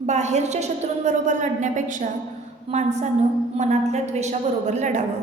बाहेरच्या शत्रूंबरोबर लढण्यापेक्षा माणसानं मनातल्या द्वेषाबरोबर लढावं,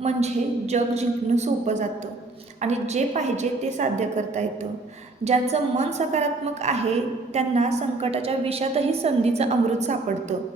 म्हणजे जग जिंकणं सोपं जातं आणि जे पाहिजे ते साध्य करता येतं. ज्यांचं मन सकारात्मक आहे त्यांना संकटाच्या विषातही संधीचं अमृत सापडतं.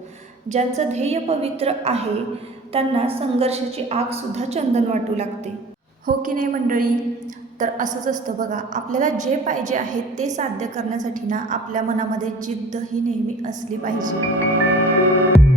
ज्यांचं ध्येय पवित्र आहे त्यांना संघर्षाची आगसुद्धा चंदन वाटू लागते. हो की नाही मंडळी? तर असंच असतं बघा, आपल्याला जे पाहिजे आहे ते साध्य करण्यासाठी ना आपल्या मनामध्ये जिद्द ही नेहमी असली पाहिजे.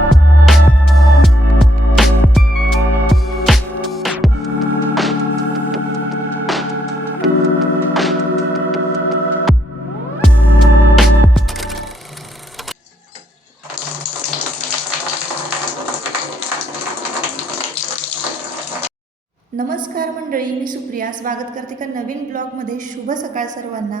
नमस्कार मंडळी, मी सुप्रिया स्वागत करते का नवीन ब्लॉगमध्ये. शुभ सकाळ सर्वांना.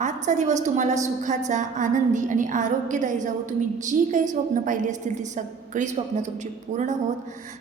आजचा दिवस तुम्हाला सुखाचा, आनंदी आणि आरोग्यदायी जावो. तुम्ही जी काही स्वप्न पाहिली असतील ती सगळी स्वप्न तुमची पूर्ण होत.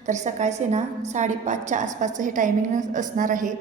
तर सकाळचे ना 5:30च्या आसपासचं हे टायमिंग असणार आहे.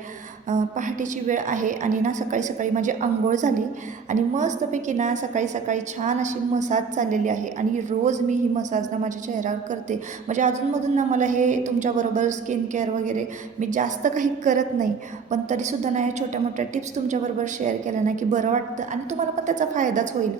पहाटेची वेळ आहे आणि ना सकाळी सकाळी माझी अंघोळ झाली आणि मस्तपैकी ना सकाळी सकाळी छान अशी मसाज चाललेली आहे आणि रोज मी ही मसाज ना माझ्या चेहऱ्यावर करते. म्हणजे अधूनमधून ना मला हे तुमच्याबरोबर स्किन केअर वगैरे मी जास्त काही करत नाही, पण तरीसुद्धा ना ह्या छोट्या मोठ्या टिप्स तुमच्याबरोबर शेअर केल्या ना की बरं वाटतं आणि तुम्हाला पण त्याचा फायदाच होईल.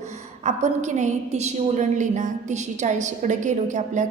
आपण की नाही तिशी ओलांडली ना, तिशी 40कडे गेलो की आपल्या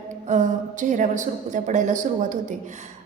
चेहऱ्यावर सुरकुत्या पडायला सुरुवात होते.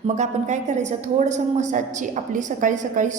मग आपण काय करायचं, थोडंसं मसाजची आपली सकाळी सकाळी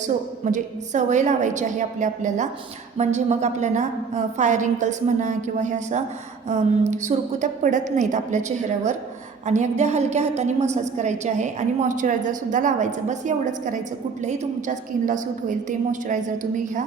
म्हणजे सवय लावायची आहे आपल्याला. म्हणजे मग आपल्याला फायर रिंकल्स म्हणा किंवा हे असं सुरकुत्या पडत नाहीत आपल्या चेहऱ्यावर. आणि अगदी हलक्या हाताने मसाज करायचे आहे आणि मॉइश्चरायझरसुद्धा लावायचं. बस एवढंच करायचं. कुठलंही तुमच्या स्किनला सूट होईल ते मॉइश्चरायझर तुम्ही घ्या.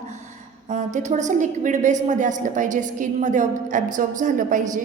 ते थोडंसं लिक्विड बेसमध्ये असलं पाहिजे, स्किनमध्ये ॲब्झॉर्ब झालं पाहिजे.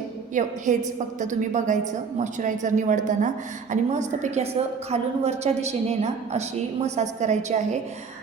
हेच फक्त तुम्ही बघायचं मॉइश्चरायझर निवडताना. आणि मस्तपैकी असं खालून वरच्या दिशेने ना अशी मसाज करायची आहे.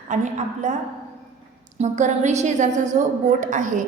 आणि आपला करंगळी शेजारचा जो बोट आहे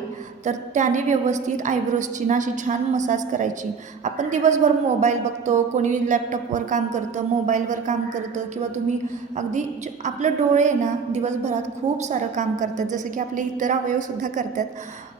तर त्याने व्यवस्थित आयब्रोजची ना अशी छान मसाज करायची. आपण दिवसभर मोबाईल बघतो, कोणी लॅपटॉपवर काम करतं, मोबाईलवर काम करतं किंवा तुम्ही अगदी आपलं डोळे ना दिवसभरात खूप सारं काम करतात, जसं की आपले इतर अवयवसुद्धा करतात.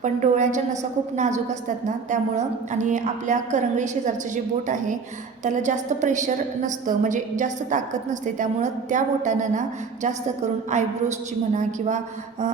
पण डोळ्यांच्या नसा खूप नाजूक असतात ना, त्यामुळं आणि आपल्या करंगळी शेजारचं जे बोट आहे त्याला जास्त प्रेशर नसतं, म्हणजे जास्त ताकद नसते. त्यामुळं त्या बोटानं ना जास्त करून आयब्रोजची म्हणा किंवा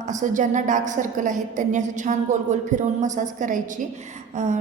असं ज्यांना डार्क सर्कल आहेत त्यांनी असं छान गोल गोल फिरवून मसाज करायची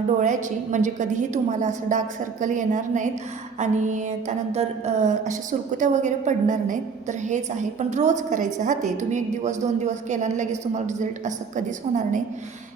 डोळ्याची. म्हणजे कधीही तुम्हाला असं डार्क सर्कल येणार नाहीत आणि त्यानंतर अशा सुरकुत्या वगैरे पडणार नाहीत. तर हेच आहे, पण रोज करायचं हा. ते तुम्ही 1 दिवस 2 दिवस केला आणि लगेच तुम्हाला रिझल्ट असं कधीच होणार नाही.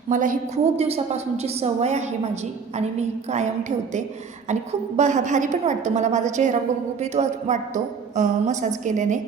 मला ही खूप दिवसापासूनची सवय आहे माझी आणि मी कायम ठेवते आणि खूप भारी पण वाटतं मला. माझा चेहरा गुबगुबीत वाटतो मसाज केल्याने.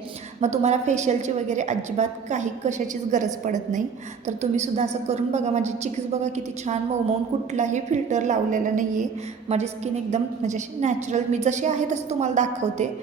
मग तुम्हाला फेशियलची वगैरे अजिबात काही कशाचीच गरज पडत नाही. तर तुम्हीसुद्धा असं करून बघा. माझी चिक्स बघा किती छान मऊमऊन, कुठलाही फिल्टर लावलेला नाही आहे. माझी स्किन एकदम म्हणजे अशी नॅचरल, मी जशी आहे तसं तुम्हाला दाखवते.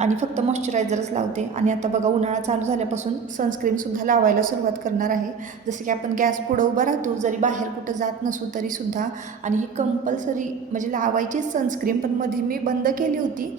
आणि फक्त मॉइश्चरायझरच लावते. आणि आता बघा उन्हाळा चालू झाल्यापासून सनस्क्रीनसुद्धा लावायला सुरुवात करणार आहे. जसं की आपण गॅस पुढं उभं राहतो, जरी बाहेर कुठं जात नसू तरीसुद्धा. आणि ही कंपल्सरी म्हणजे लावायचीच सनस्क्रीन, पण मध्ये मी बंद केली होती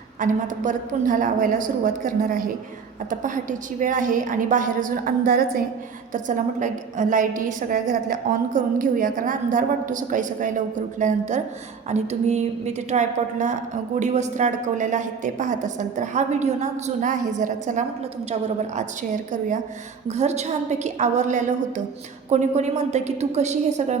आणि मग आता परत पुन्हा लावायला सुरुवात करणार आहे. आता पहाटेची वेळ आहे आणि बाहेर अजून अंधारच आहे. तर चला म्हटलं लाईटी सगळ्या घरातल्या ऑन करून घेऊया, कारण अंधार वाटतो सकाळी सकाळी लवकर उठल्यानंतर. आणि मी ते ट्रायपॉडला गुढी वस्त्र अडकवलेलं आहे ते पाहत असाल, तर हा व्हिडिओ ना जुना आहे जरा. चला म्हटलं तुमच्याबरोबर आज शेअर करूया. घर छानपैकी आवरलेलं होतं. कोणी कोणी म्हणतं की तू कशी हे सगळं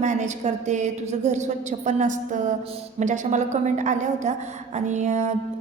मॅनेज करते, तुझं घर स्वच्छ पण नसतं, म्हणजे अशा मला कमेंट आल्या होत्या. आणि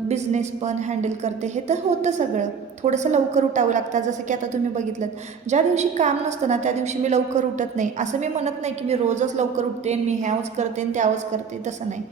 बिझनेस पण हँडल करते, हे तर होतं सगळं. थोडंसं लवकर उठावं लागतं. जसं की आता तुम्ही बघितलं, ज्या दिवशी काम नसतं ना त्या दिवशी मी लवकर उठत नाही. असं मी म्हणत नाही की मी रोजच लवकर उठते, मी ह्यावच करते आणि त्यावच करते, तसं नाही.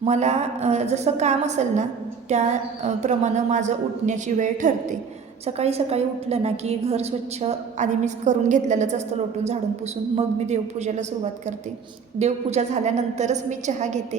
मला जसं काम असेल ना त्या प्रमाणे माझं उठण्याची वेळ ठरते. सकाळी सकाळी उठलं ना की घर स्वच्छ आधी मीच करून घेतलेलंच असतं, लोटून झाडून पुसून. मग मी देवपूजेला सुरुवात करते. देवपूजा झाल्यानंतरच मी चहा घेते.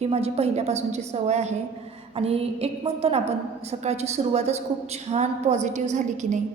ही माझी पहिल्यापासूनची सवय आहे. आणि एक म्हणतो ना आपण, सकाळची सुरुवातच खूप छान पॉझिटिव्ह झाली की नाही,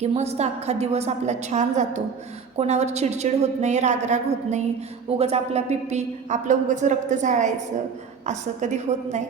की मस्त अख्खा दिवस आपला छान जातो. कोणावर चिडचिड होत नाही, रागराग होत नाही. उगाच आपला बीपी, आपलं उगाच रक्त जाळायचं असं कधी होत नाही.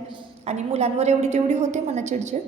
आणि मुलांवर एवढी तेवढी होते म्हणा चिडचिड,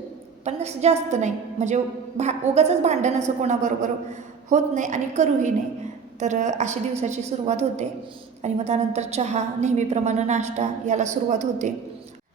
पण असं जास्त नाही, म्हणजे उगाचच भांडण असं कोणाबरोबर होत नाही आणि करूही नाही. तर अशी दिवसाची सुरुवात होते आणि मग त्यानंतर चहा, नेहमीप्रमाणे नाश्ता याला सुरुवात होते.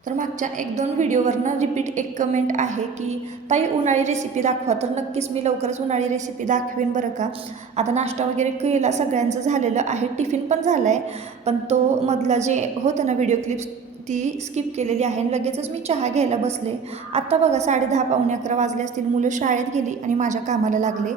तर मागच्या 1-2 व्हिडिओवरनं रिपीट एक कमेंट आहे की ताई उन्हाळी रेसिपी दाखवा, तर नक्कीच मी लवकरच उन्हाळी रेसिपी दाखवेन बरं का. आता नाश्ता वगैरे केला, सगळ्यांचं झालेलं आहे, टिफिन पण झाला आहे, पण तो मधला जे होतं ना व्हिडिओ क्लिप्स ती स्किप केलेली आहे आणि लगेचच मी चहा घ्यायला बसले. आत्ता बघा 10:30 पावणे 11 वाजले असतील, मुलं शाळेत गेली आणि माझ्या कामाला लागले.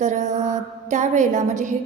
तर त्यावेळेला म्हणजे हे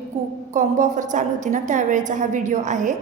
कॉम्बो ऑफर चालू होती ना त्यावेळेचा हा व्हिडिओ आहे.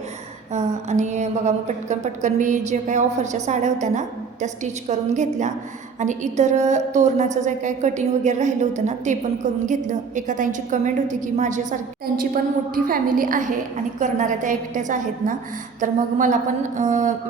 आणि बघा मग पटकन मी जे काही ऑफरच्या साड्या होत्या ना त्या स्टिच करून घेतल्या आणि इतर तोरणाचं जे काही कटिंग वगैरे राहिलं होतं ना ते पण करून घेतलं. एका ताईंची कमेंट होती की माझ्यासारखी त्यांची पण मोठी फॅमिली आहे आणि करणाऱ्या त्या एकट्याच आहेत ना, तर मग मला पण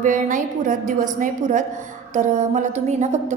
वेळ नाही पुरत, दिवस नाही पुरत, तर मला तुम्ही ना फक्त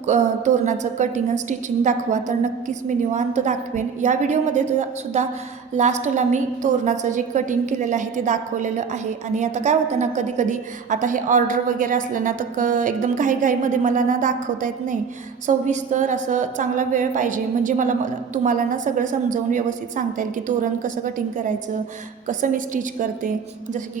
तोरणाचं कटिंग आणि स्टिचिंग दाखवा. तर नक्कीच मी निवांत दाखवेन. या व्हिडिओमध्ये सुद्धा लास्टला मी तोरणाचं जे कटिंग केलेलं आहे ते दाखवलेलं आहे. आणि आता काय होतं ना, कधी कधी आता हे ऑर्डर वगैरे असलं ना तर एकदम घाईमध्ये मला ना दाखवता येत नाही. सविस्तर असं चांगला वेळ पाहिजे, म्हणजे मला तुम्हाला ना सगळं समजावून व्यवस्थित सांगता येईल की तोरण कसं कटिंग करायचं, कसं मी स्टिच करते. जसं की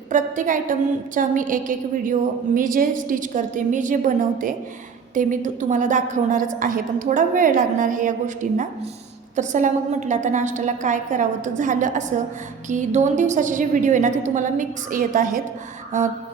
प्रत्येक आयटमचा मी एक व्हिडिओ, मी जे स्टिच करते, मी जे बनवते ते मी तुम्हाला दाखवणारच आहे, पण थोडा वेळ लागणार आहे या गोष्टींना. तर चला मग म्हटलं आता नाश्त्याला काय करावं. तर झालं असं की 2 दिवसाचे जे व्हिडिओ आहे ना ते तुम्हाला मिक्स येत आहेत.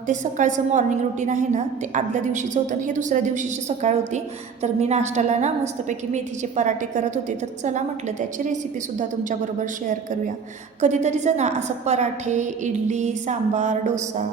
ते सकाळचं मॉर्निंग रुटीन आहे ना ते आदल्या दिवशीचं होतं आणि हे दुसऱ्या दिवशीची सकाळ होती. तर मी नाश्त्याला ना मस्तपैकी मेथीचे पराठे करत होते, तर चला म्हटलं त्याची रेसिपीसुद्धा तुमच्याबरोबर शेअर करूया. कधीतरीच ना असं पराठे, इडली, सांबार, डोसा,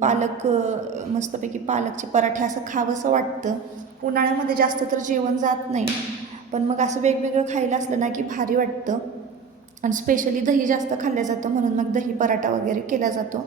पालक, मस्तपैकी पालकचे पराठे असं खावंसं वाटतं. उन्हाळ्यामध्ये जास्त तर जेवण जात नाही, पण मग असं वेगवेगळं खायला असलं ना की भारी वाटतं. आणि स्पेशली दही जास्त खाल्लं जातं म्हणून मग दही पराठा वगैरे केला जातो.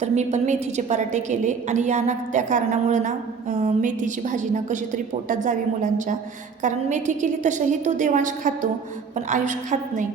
तर मी पण मेथीचे पराठे केले आणि या ना त्या कारणामुळं ना मेथीची भाजी ना कशी तरी पोटात जावी मुलांच्या, कारण मेथी केली तसंही तो देवांश खातो पण आयुष खात नाही.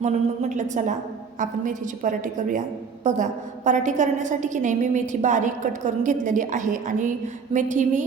म्हणून मग म्हटलं चला आपण मेथीचे पराठे करूया. बघा पराठे करण्यासाठी की नाही मी मेथी बारीक कट करून घेतलेली आहे आणि मेथी मी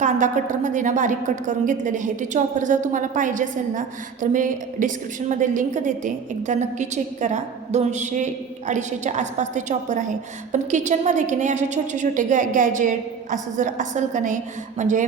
कांदा कटरमध्ये ना बारीक कट करून घेतलेली आहे. ते चॉपर जर तुम्हाला पाहिजे असेल ना तर मी डिस्क्रिप्शनमध्ये लिंक देते, एकदा नक्की चेक करा. 200-250च्या आसपास ते चॉपर आहे. पण किचनमध्ये की नाही असे छोटे गॅजेट असं जर असेल का नाही, म्हणजे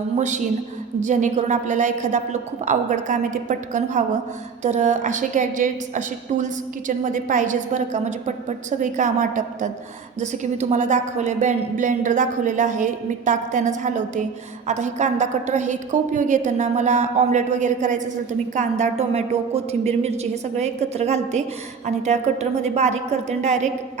मशीन, जेणेकरून आपल्याला एखादं आपलं खूप अवघड काम आहे ते पटकन व्हावं, तर असे गॅजेट्स, असे टूल्स किचनमध्ये पाहिजेच बरं का, म्हणजे पटपट सगळी कामं आटपतात. जसं की मी तुम्हाला दाखवले ब्लेंडर दाखवलेलं आहे, मी ताक त्यानंच हलवते. आता हे कांदा कटर हे इतकं उपयोगी येतं ना, मला ऑमलेट वगैरे करायचं असेल तर मी कांदा, टोमॅटो, कोथिंबीर, मिरची हे सगळं एकत्र घालते आणि त्या कटरमध्ये बारीक करते आणि डायरेक्ट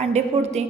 अंडे फोडते,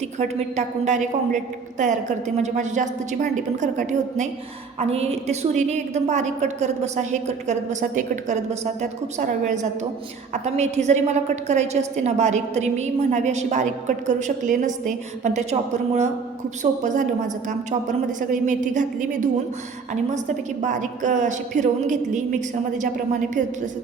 तिखट मीठ टाकून डायरेक्ट ऑमलेट तयार करते, म्हणजे माझी जास्तची भांडी पण खरकाटी होत नाही. आणि ते सुरीने एकदम बारीक कट करत बसा, हे कट करत बसा, ते कट करत बसा, त्यात खूप सारा वेळ जातो. आता मेथी जरी मला कट करायची असते ना बारीक, तरी मी म्हणावी अशी बारीक कट करू शकले नसते, पण त्या चॉपरमुळं खूप सोपं झालं माझं काम. चॉपरमध्ये सगळी मेथी घातली मी धुवून आणि मस्तपैकी बारीक अशी फिरवून घेतली. मिक्सरमध्ये ज्याप्रमाणे फिरतो तसं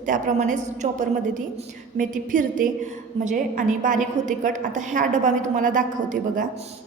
त्याप्रमाणेच चॉपरमध्ये ती मेथी फिरते, म्हणजे आणि बारीक होते कट. आता हा डबा मी तुम्हाला दाखवते बघा.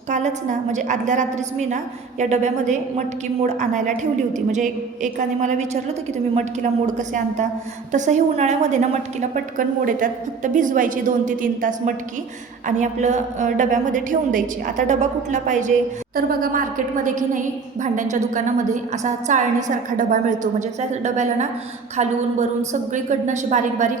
कालच ना, म्हणजे आदल्या रात्रीच मी ना या डब्यामध्ये मटकी मोड आणायला ठेवली होती. म्हणजे एकाने मला विचारलं होतं की तुम्ही मटकीला मोड कसे आणता. तसंही उन्हाळ्यामध्ये ना मटकीला पटकन मोड येतात, फक्त भिजवायची 2 ते 3 तास मटकी आणि आपलं डब्यामध्ये ठेवून द्यायची. आता डबा कुठला पाहिजे, तर बघा मार्केटमध्ये की नाही भांड्यांच्या दुकानामध्ये असा चाळणीसारखा डबा मिळतो, म्हणजे त्या डब्याला ना खालून वरून सगळीकडनं असे बारीक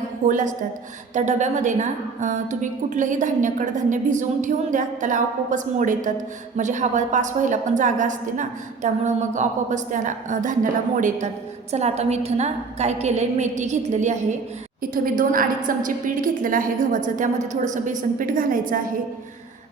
होल असतात. त्या डब्यामध्ये ना तुम्ही कुठलंही कडधान्य भिजवून ठेवून द्या, त्याला आपोआपच मोड येतात. म्हणजे हवा पास व्हायला पण जागा असते ना, त्यामुळं मग आपोआपच त्याला धान्याला मोड येतात. चला आता मी इथं ना काय केलं आहे, मेथी घेतलेली आहे. इथं मी 2-2.5 चमचे पीठ घेतलेलं आहे गव्हाचं, त्यामध्ये थोडंसं बेसन पीठ घालायचं आहे.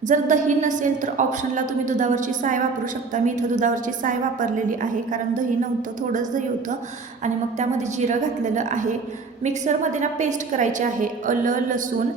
जर दही नसेल तर ऑप्शनला तुम्ही दुधावरची साय वापरू शकता. मी इथं दुधावरची साय वापरलेली आहे, कारण दही नव्हतं, थोडंच दही होतं. आणि मग त्यामध्ये जिरं घातलेलं आहे. मिक्सरमध्ये ना पेस्ट करायची आहे. आलं, लसूण,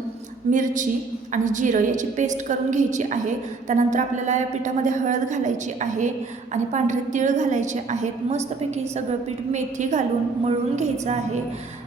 मिरची आणि जिरं याची पेस्ट करून घ्यायची आहे. त्यानंतर आपल्याला या पिठामध्ये हळद घालायची आहे आणि पांढरे तीळ घालायचे आहेत. मस्तपैकी सगळं पीठ मेथी घालून मळून घ्यायचं आहे.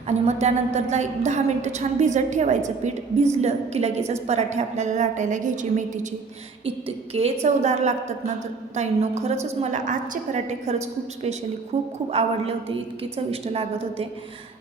आणि मग त्यानंतर एक 10 मिनटं छान भिजत ठेवायचं पीठ. भिजलं की लगेचच पराठे आपल्याला लाटायला घ्यायचे मेथीचे. इतके चवदार लागतात ना, तर ताईंनो खरंच मला आजचे पराठे खरंच खूप स्पेशली खूप खूप आवडले होते. इतके चविष्ट लागत होते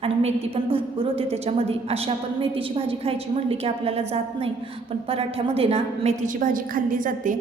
आणि मेथी पण भरपूर होते त्याच्यामध्ये. अशी आपण मेथीची भाजी खायची म्हटली की आपल्याला जात नाही, पण पराठ्यामध्ये ना मेथीची भाजी खाल्ली जाते.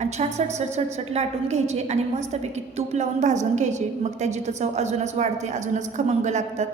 आणि छान सटसट लाटून घ्यायचे आणि मस्तपैकी तूप लावून भाजून घ्यायचे. मग त्याची तर चव अजूनच वाढते, अजूनच खमंग लागतात.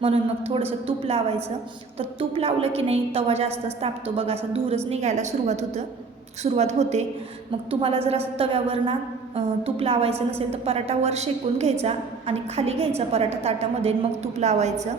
म्हणून मग थोडंसं तूप लावायचं. तर तूप लावलं की नाही तवा जास्तच तापतो बघा, असं धूरच निघायला सुरुवात होते. मग तुम्हाला जर असं तव्यावर ना तूप लावायचं नसेल तर पराठा वर शेकून घ्यायचा आणि खाली घ्यायचा पराठा ताटामध्ये, मग तूप लावायचं.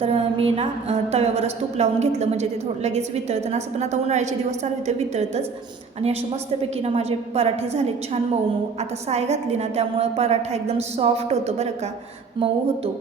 तर मी ना तव्यावरच तूप लावून घेतलं, म्हणजे ते थोडं लगेच वितळतं ना. असं पण आता उन्हाळ्याचे दिवस चालू आहे, ते वितळतंच. आणि असे मस्तपैकी ना माझे पराठे झाले छान मऊ मऊ. आता साय घातली ना त्यामुळं पराठा एकदम सॉफ्ट होतो बरं का, मऊ होतो,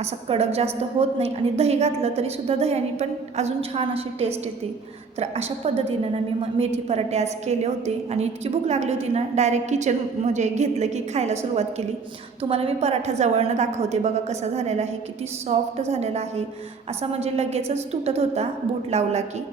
असा कडक जास्त होत नाही. आणि दही घातलं तरीसुद्धा दह्याने पण अजून छान अशी टेस्ट येते. तर अशा पद्धतीनं ना मी मेथी पराठे आज केले होते. आणि इतकी भूक लागली होती ना, डायरेक्ट किचन म्हणजे घेतलं की खायला सुरुवात केली. तुम्हाला मी पराठा जवळनं दाखवते बघा कसा झालेला आहे, किती सॉफ्ट झालेला आहे. असा म्हणजे लगेचच तुटत होता बूट लावला की.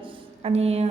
आणि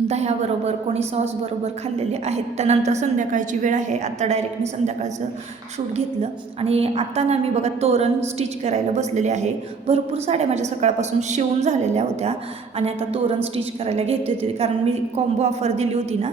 दह्याबरोबर कोणी सॉसबरोबर खाल्लेले आहेत. त्यानंतर संध्याकाळची वेळ आहे, आता डायरेक्ट मी संध्याकाळचं शूट घेतलं. आणि आता ना मी बघा तोरण स्टिच करायला बसलेले आहे. भरपूर साड्या माझ्या सकाळपासून शिवून झालेल्या होत्या आणि आता तोरण स्टिच करायला घेते होते, कारण मी कॉम्बो ऑफर दिली होती ना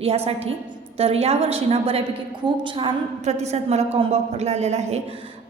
यासाठी. तर यावर्षी ना बऱ्यापैकी खूप छान प्रतिसाद मला कॉम्बो ऑफरला आलेला आहे.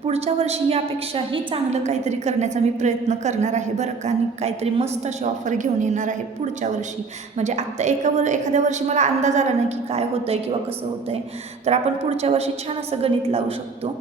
पुढच्या वर्षी यापेक्षाही चांगलं काहीतरी करण्याचा मी प्रयत्न करणार आहे बरं का. आणि काहीतरी मस्त अशी ऑफर घेऊन येणार आहे पुढच्या वर्षी. म्हणजे आत्ता एखाद्या वर्षी मला अंदाज आला नाही की काय होतं आहे किंवा कसं होतं आहे, तर आपण पुढच्या वर्षी छान असं गणित लावू शकतो.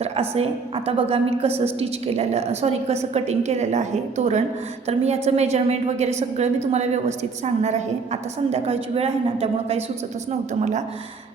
तर असे आता बघा मी कसं कटिंग केलेलं आहे तोरण. तर मी याचं मेजरमेंट वगैरे सगळं मी तुम्हाला व्यवस्थित सांगणार आहे. आता संध्याकाळची वेळ आहे ना, त्यामुळं काही सुचतच नव्हतं मला.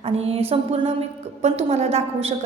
आणि संपूर्ण मी पण तुम्हाला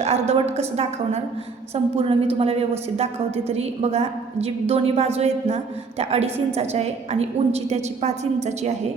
अर्धवट कसं दाखवणार, संपूर्ण मी तुम्हाला व्यवस्थित दाखवते. तरी बघा, जी दोन्ही बाजू आहेत ना त्या 2.5 इंचाच्या आहे आणि उंची त्याची 5 इंचाची आहे.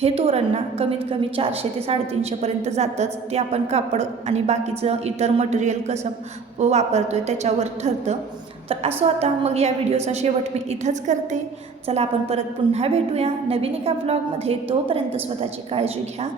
हे तोरण ना कमीत कमी 400 ते 350पर्यंत जातंच. ते आपण कापड आणि बाकीचं इतर मटेरियल कसं वापरतोय त्याच्यावर ठरतं. तर असं आता मग या व्हिडिओचा शेवट मी इथंच करते. चला आपण परत पुन्हा भेटूया नवीन एका ब्लॉगमध्ये. तोपर्यंत स्वतःची काळजी घ्या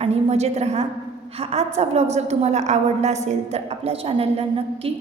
आणि मजेत राहा. हा आजचा ब्लॉग जर तुम्हाला आवडला असेल तर आपल्या चॅनलला नक्की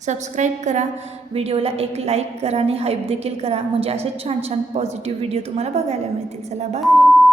सबस्क्राईब करा, व्हिडिओला एक लाईक करा आणि हाईप देखील करा, म्हणजे असे छान छान पॉझिटिव्ह व्हिडिओ तुम्हाला बघायला मिळतील. चला बाय.